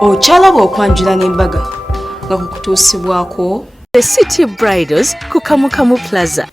Okyalaba okwanjula n'embaga nga kukutuusibwako The City Bridals ku Kamukamu Plaza.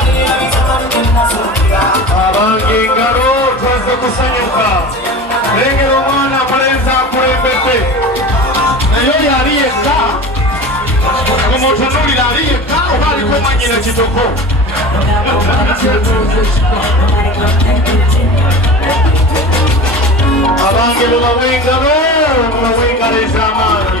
Abangelo bawenga lezamani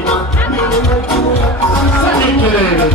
sanyikelele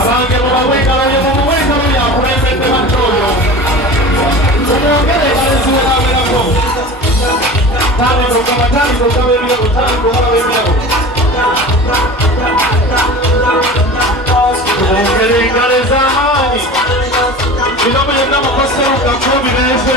abangelo bawenga bayemuwenga yakulembedde batoyo omwogere baleziwelawelako tandikogabebirabo omwogere lezamani Ilome yenda mukosero kakobi neze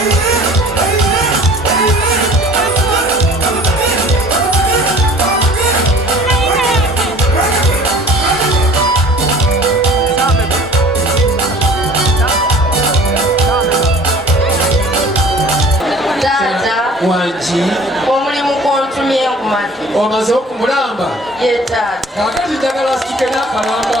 Omaze okumulamba yetaata kakati njagala asituke n'akalamba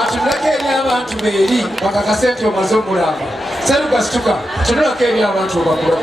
atunulako eri abantu beeri bakakase nti omaze omulamba seruka situka tunulako eri abantu obakula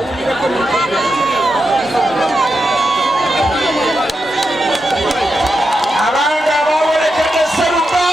abantu abawolekedde seruka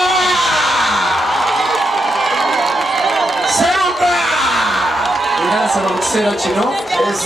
era asaba mu kiseera kino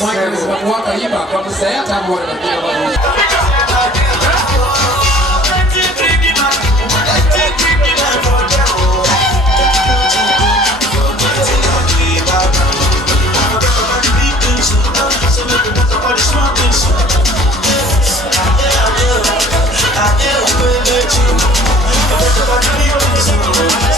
mwagerezebwa kuwa akayimba akamusaye atambuwala bagenda balungi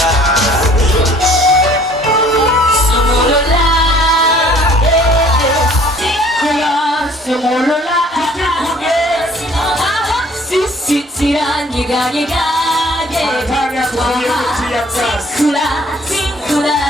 I Atanya kukuye kutia kasi. Jolino kola.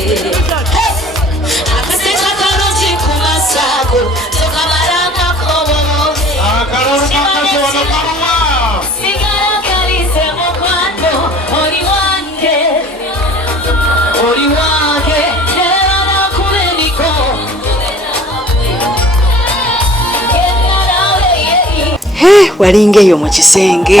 Walingeyo mu kisenge.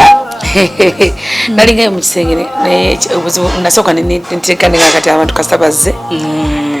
Nalingeyo mu kisenge nasooka niteekane kati abantu kasabaze.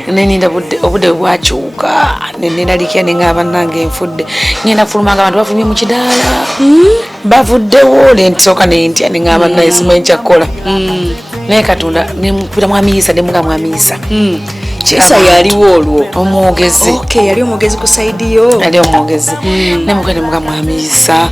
Neninda obudde bwakyuka nenalalikya nengaba nange enfudde ngenda fulumanga abantu bafulumye mu kidaala bavuddewo nensooka nentya nengaba naye simanyi kyakukola naye Katonda nemupira mwamiisa nemuga mwamiisa Kisa yaliwo olwo omwogezi. Okay, yali omwogezi ku side yo. Yali omwogezi. Nemugende muga mwamiisa.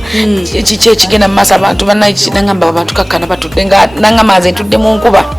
Kiki ekigenda mu maaso abantu bannangamba abantu kakkana batudde nga nangamba nze ntudde mu nkuba.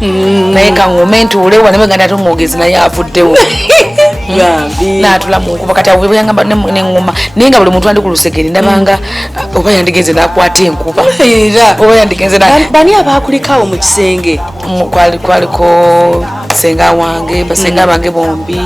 Naye kangome ntuulewo ne baganda ate omwogezi naye avuddewo. natula munkuba kati awo bweyangamba neŋŋuma naye nga buli muntu andi ku lusegere ndabanga oba yandigenze nakwata enkuba oba yandigenze bani abakulikawo mu kisenge kwaliko senga wange basenga bange bombi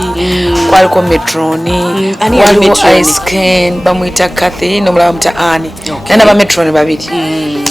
kwaliko metroni waliwo icecan bamwita Kathy nomulaba muta Ani nana ba metroni babiri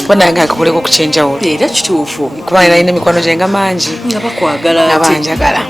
bananga akakoleko kuchenjawulo era kituufu kubanga nalina emikwano gyenga mangi nga bakwagala nabanjagala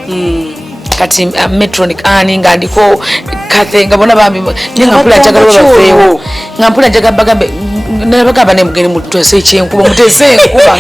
kati metronic Ani nga ndiko Kathy nga bona bambi nga mpula njagala babafeewo nga mpula njagala bagambe nabagamba nemugere mutwese ekyenkuba mutese enkuba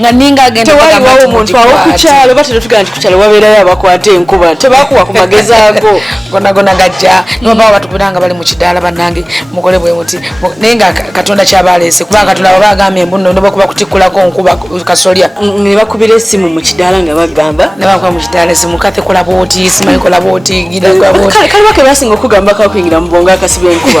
nga ninga agenda tewaliwo omuntu awo kukyalo batera tugamba nti kukyalo wabeerayo abakwata enkuba tebakuwa ku magezi ago gonna gajja nibaba batukubiranga bali mu kidaala bannange mukole bwe muti naye nga Katonda kyabaleese kubanga Katonda baba agamba embuno nebakuba kutikkulako nkuba kasolya ne bakubira essimu mu kidaala nga bagamba nebakuba mu kidaala essimu Kathy kola booti simanyi kola booti gidakola booti kaliwo ke basinga okugamba kakuyingira mu bwongo akasiba enkuba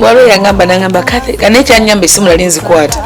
waliwo yangamba nangamba Kathy naye kyanyamba essimu nali nzikwata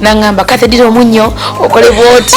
nangamba Kathy ddira omunnyo okole bwoti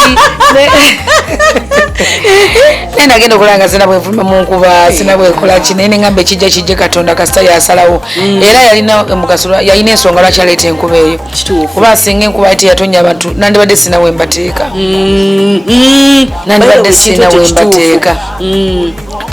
naye nagenda okulanga sina bwenfuluma mu nkuba sina bwekola ki naye nengamba ekijja Katonda kasita yasalawo era yalina omugaso yalina ensonga lwaki aleeta enkuba eyo kuba singa enkuba teyatonya abantu nandibadde sina wembateeka nandibadde sina wembateeka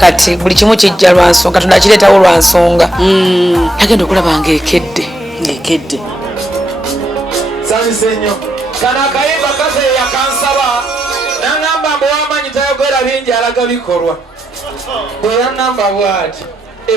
kati buli kimu kijja lwansonga Katonda akireetawo lwansonga nagenda okulaba nga ekedde sanyuse nnyo kano akayimba Kathy yakansaba nangamba mbu wamanyi tayogera bingi alaga bikolwa bwe yanamba bwati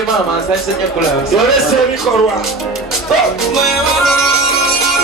maama nsanyuse nnyo kulaba yolesa ebikolwa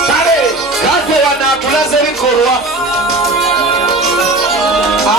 kale Kathy wano atulaze bikolwa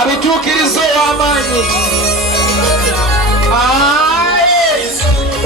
abituukiriza ow'amaanyi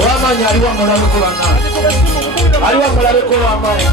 ow'amaanyi aliwo amulabeko bannange aliwo amulabeko w'amaanyi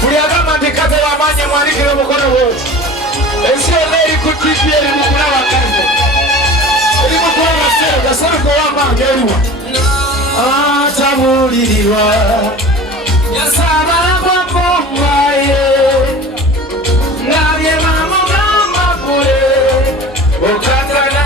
buli agamba nti Kathy w'amaanyi mwanikire omukono bwoti ensi yonna eri ku TV eri mu kulaba Kathy eri mu kulaba Seruga Seruga ow'amaanyi eriwa atabuulirirwa yasabalagwa bomwaye ngabye bamugamba kule okatana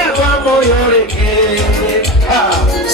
yagwamuyoleke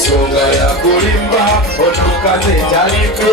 songa yakulimba onokaze talipe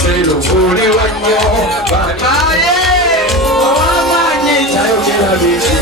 seruvule wanyo banaye owamanyi tayogera biti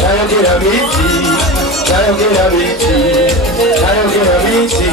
tayogera biti tayogera biti tayogera biti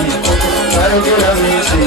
tayogera biti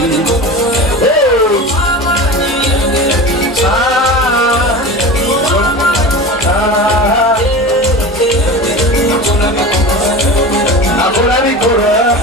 akola bikolwa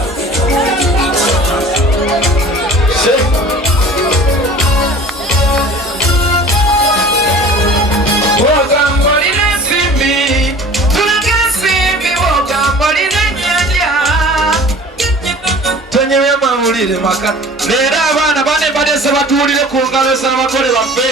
maka leero abaana bane badese batuulire ku ngalo z'abagole baffe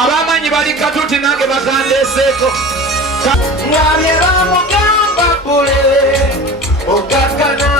abamanyi bali katuti nange bakandeseeko ngabye bamugamba bule okakana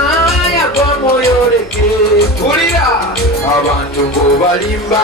yagomuyoleke kulira abantu ngobalimba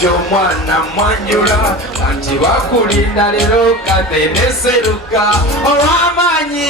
gy'omwana mwanjula anti bakulinda lero Kathy ne Seruga ow'amaanyi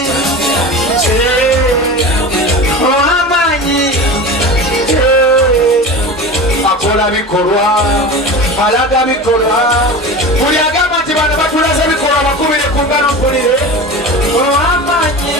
ow'amaanyi akola bikolwa alaga bikolwa buli agamba nti bano batulaze bikolwa bakubire ku ngalo mpulire ow'amaanyi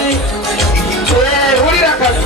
wulira kati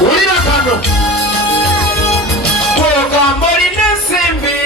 wulira kano bwogamba olina ensimbi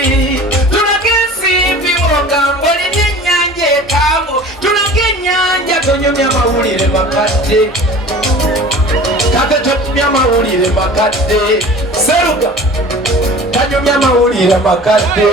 tulaga ensimbi bwogamba olina ennyanja ekaamu tulaga ennyanja tonyumya amawulire makadde Kathy tonyumya amawulire makadde Seruga tanyumya amawulire makadde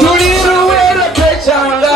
tuli luweero twekyanga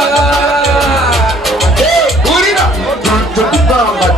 wulira tukugamba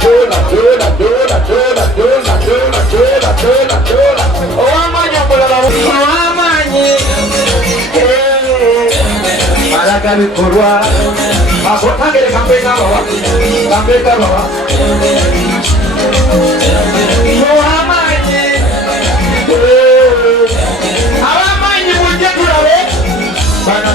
dola ow'amaanyi omulala ow'amaanyi alaga bikolwa akotangere kampeeka bawa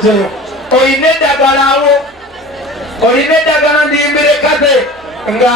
Oteyo. Oyine eddagalawo. Oyine eddagala ndiyimbire kate nga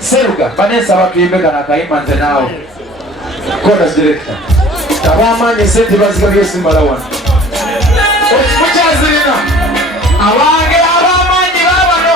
Seruga. Baneesaba tuyimbe kana akayimba nze naawe. Chorus director. Ab'amaanyi sente bazigabye simbala wano. Mukyazirina. Abange ab'amaanyi baabano.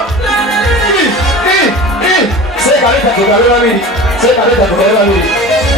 Sekaleta tugabe babiri. Sekaleta tugabe babiri.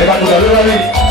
Eka tugabe babiri.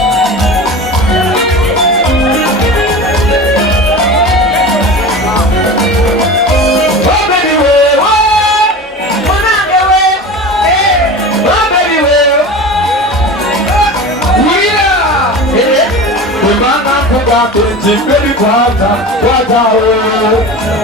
Baby kwata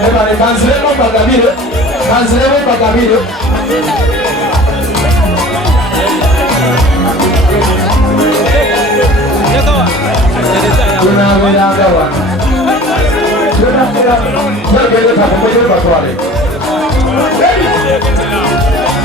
ebale kanziremo bagabire tunaberanga wano bagende pamoja batwale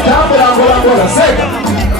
tambula ngola seka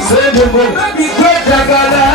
sende ngola kwetagala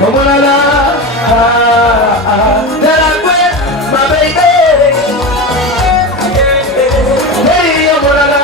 Omolala, Delakwe, my baby. Hey, Omolala,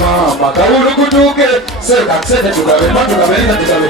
mama, kaulu kutuke, seka tukabe, tukabe.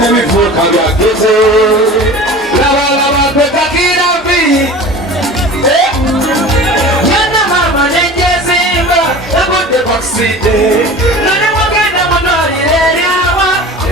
Nemi fuka ya gete, lava, peka kirabi. Yana mama nejezimba, nabote bakside.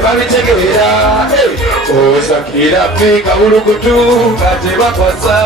Babitegera osakira pika urukutu kate bakwasa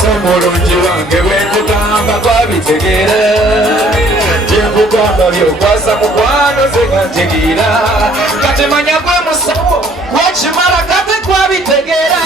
somulungi wange wekugamba babitegera kyekugamba byokwasa mukwano zegategira kate manya gwe musawo wakimala kate kwabitegera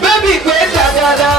bebi gwetagala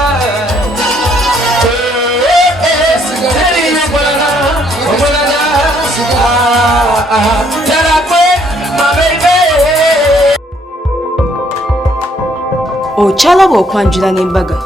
Ochalaba okwanjula n'embaga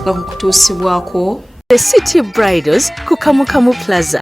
nga kukutuusibwako The City Bridals ku Kamukamu Plaza.